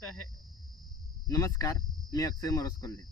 सकता है। नमस्कार, मी अक्षय मोरसकोल्हे।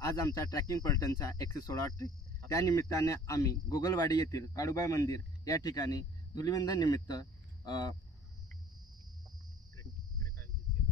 आज आमचा ट्रॅकिंग पर्यटनचा 116 ट्रिप, त्यानिमित्ताने आम्ही गोगलवाडी येथील काळूबाई मंदिर या ठिकाणी धुलिवंदन निमित्त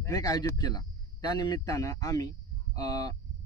ट्रेक आयोजित केला। त्यानिमित्तानं आम्ही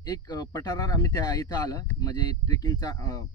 एक पठारावर आम्ही त्या इथं आलं, म्हणजे ट्रेकिंगचा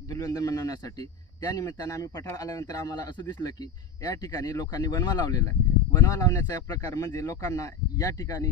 धुलिवंदन मनवण्यासाठी। त्यानिमित्तानं आम्ही पठार आल्यानंतर आम्हाला असं दिसलं की या ठिकाणी लोकांनी वनवा लावलेला आहे। वनवा लावण्याचा प्रकार म्हणजे लोकांना या ठिकाणी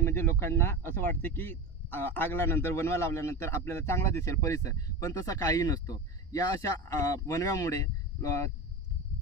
म्हणजे लोकांना असं वाटते की आग लावल्यानंतर वनवा लावल्यानंतर आपल्याला चांगला दिसेल परिसर, पण तसा काही नसतो। या अशा वनव्यामुळे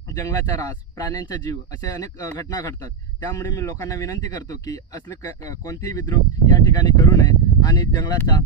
जंगलाचा ऱ्हास, प्राण्यांचा जीव अशा अनेक घटना घडतात। त्यामुळे मी लोकांना विनंती करतो की असले कोणतेही विद्रूप या ठिकाणी करू नये आणि जंगलाचा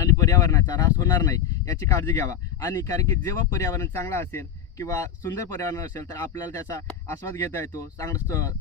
आणि पर्यावरणाचा ऱ्हास होणार नाही याची काळजी घ्यावा। आणि कारण की जेव्हा पर्यावरण चांगला असेल किंवा सुंदर पर्यावरण असेल तर आपल्याला त्याचा आस्वाद घेता येतो, चांगलं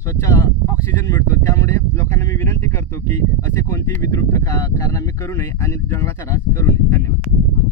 स्वच्छ ऑक्सिजन मिळतो। त्यामुळे लोकांना मी विनंती करतो की असे कोणतेही विद्रूप कारनामे करू नये आणि जंगलाचा ऱ्हास करू नये। धन्यवाद।